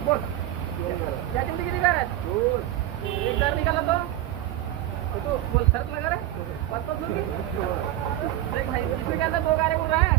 बोल याची किती काय एक दार निघाला तो बोल सरक लगा रहे पाँच पाँच लोग देख भाई इसमें क्या था दो गारे उड़ रहा है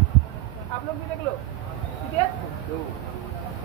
आप लोग भी देख लो कितने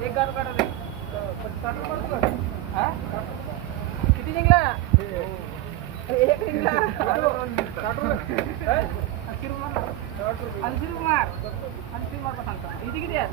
एक गार काटा दे 60 रुपये हाँ किती निघला एक निघला 80 रुपये सांगता इथे किती आहे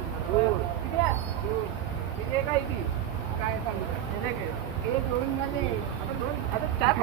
किती आहे काय इथे काय सांगितलं एक जोडून झाले आता चार